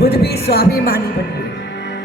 खुद भी स्वाभिमानी बनिए।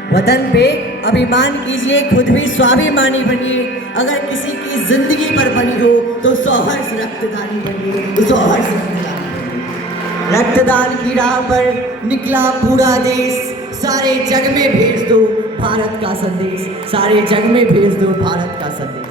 वतन पे अभिमान कीजिए, खुद भी स्वाभिमानी बनिए। अगर किसी की जिंदगी पर बनी हो तो सौहर्ष रक्तदानी बनिए, तो सौहर्ष रक्तदानी बनिए। रक्तदान की राह पर निकला पूरा देश, सारे जग में भेज दो भारत का संदेश, सारे जग में भेज दो भारत का संदेश।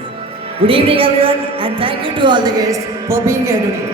Good evening everyone and thank you to all the guests for being here today.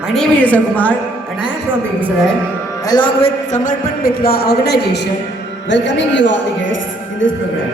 My name is Rishabh Kumar and I am from Begusarai along with Samarpan Mithila organization welcoming you all the guests in this program.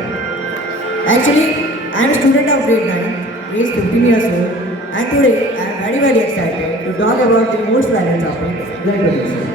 Actually, I am a student of grade 9, age 15 years old, and today I am very excited to talk about the most viral topic, blood donation.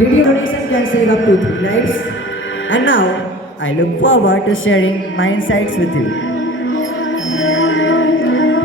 Daily donation can save up to 3 lives, and now I look forward to sharing my insights with you.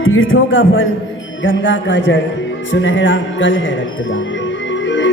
तीर्थों का फल, गंगा का जल, सुनहरा कल है रक्तदान।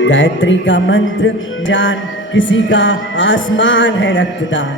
गायत्री का मंत्र जान, किसी का आसमान है रक्तदान।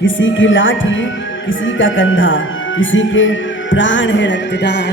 किसी की लाठी, किसी का कंधा, किसी के प्राण है रक्तदान।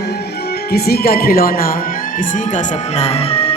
किसी का खिलौना, किसी का सपना,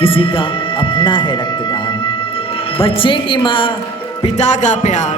किसी का अपना है रक्तदान। बच्चे की माँ, पिता का प्यार,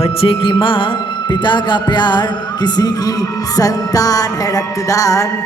बच्चे की माँ, पिता का प्यार, किसी की संतान है रक्तदान।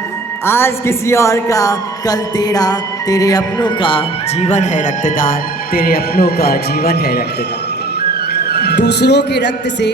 आज किसी और का, कल तेरा, तेरे अपनों का जीवन है रक्तदान, तेरे अपनों का जीवन है रक्तदान। दूसरों के रक्त से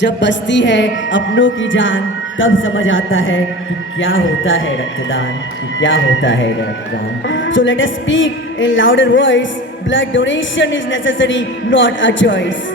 जब बचती है अपनों की जान, तब समझ आता है कि क्या होता है रक्तदान, कि क्या होता है रक्तदान। So let us speak in louder voice. Blood donation is necessary, not a choice.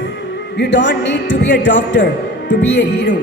You don't need to be a doctor to be a hero.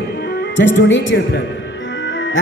Just donate your blood.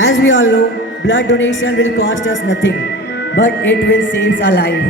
As we all know, blood donation will cost us nothing, but it will save our life.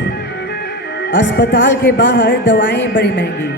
अस्पताल के बाहर दवाएं बड़ी महंगी,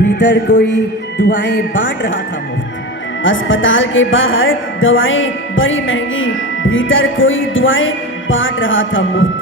भीतर कोई दुआएं बांट रहा था मुफ्त। अस्पताल के बाहर दवाएं बड़ी महंगी, भीतर कोई दुआएं बांट रहा था मुफ्त।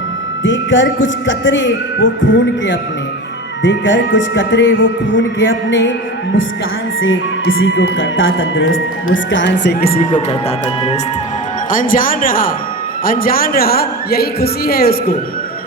देखकर कुछ कतरे वो खून के अपने, देकर कुछ कतरे वो खून के अपने, मुस्कान से किसी को करता तंदुरुस्त, मुस्कान से किसी को करता तंदुरुस्त। अनजान रहा यही खुशी है उसको।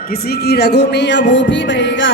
किसी की रगों में अब वो भी बहेगा,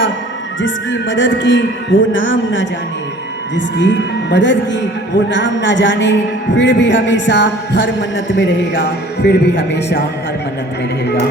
जिसकी मदद की वो नाम ना जाने, जिसकी मदद की वो नाम ना जाने। फिर भी हमेशा हर मन्नत में रहेगा, फिर भी हमेशा हर मन्नत में रहेगा।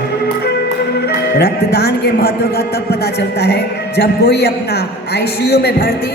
रक्तदान के महत्व का तब पता चलता है जब कोई अपना आईसीयू में भर्ती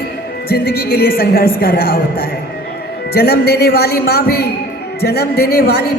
जिंदगी के लिए संघर्ष कर रहा होता है। जन्म देने वाली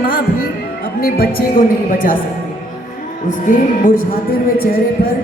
माँ भी अपने बच्चे को नहीं बचा सकती, उसके मुरझाते हुए चेहरे पर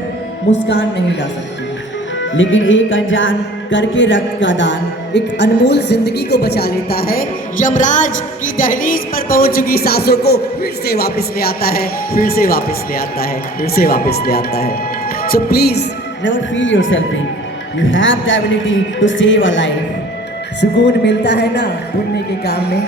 मुस्कान नहीं ला सकती। लेकिन एक अनजान करके रक्त का दान एक अनमोल जिंदगी को बचा लेता है। यमराज की दहलीज पर पहुंच चुकी सांसों को फिर से वापस ले आता है, फिर से वापस ले आता है, फिर से वापस ले आता है। So please never feel yourself weak, you have the ability to save a life. सुकून मिलता है ना पुण्य के काम में,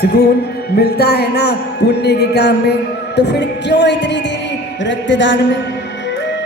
सुकून मिलता है ना पुण्य के काम में, तो फिर क्यों इतनी देरी रक्तदान में,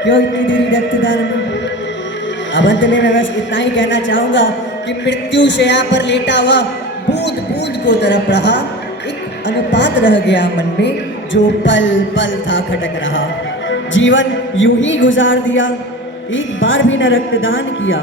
क्यों इतनी देरी रक्तदान में। अब अंत में मैं बस इतना ही कहना चाहूँगा कि मृत्यु शैया पर लेटा हुआ बूंद बूंद को तड़प रहा, एक अनुपात रह गया मन में जो पल पल था खटक रहा। जीवन यूं ही गुजार दिया, एक बार भी न रक्तदान किया।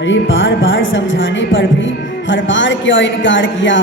अरे बार बार समझाने पर भी हर बार क्यों इनकार किया।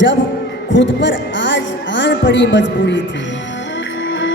जब खुद पर आज आन पड़ी मजबूरी थी,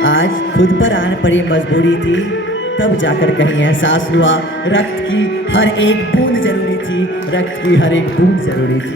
आज खुद पर आन पड़ी मजबूरी थी, तब जाकर कहीं एहसास हुआ रक्त की हर एक बूंद जरूरी थी, रक्त की हर एक बूंद जरूरी थी।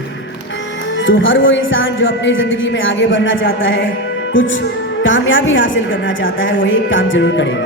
तो हर वो इंसान जो अपनी ज़िंदगी में आगे बढ़ना चाहता है, कुछ कामयाबी हासिल करना चाहता है, वो एक काम जरूर करेगा,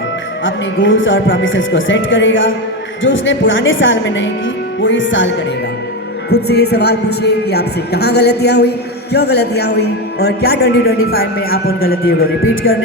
अपने गोल्स और प्रॉमिसेस को सेट करेगा। जो उसने पुराने साल में नहीं की वो इस साल करेगा। खुद से ये सवाल पूछिए कि आपसे कहाँ गलतियाँ हुई, क्यों गलतियाँ हुई, और क्या 2025 में आप उन गलतियों को रिपीट करने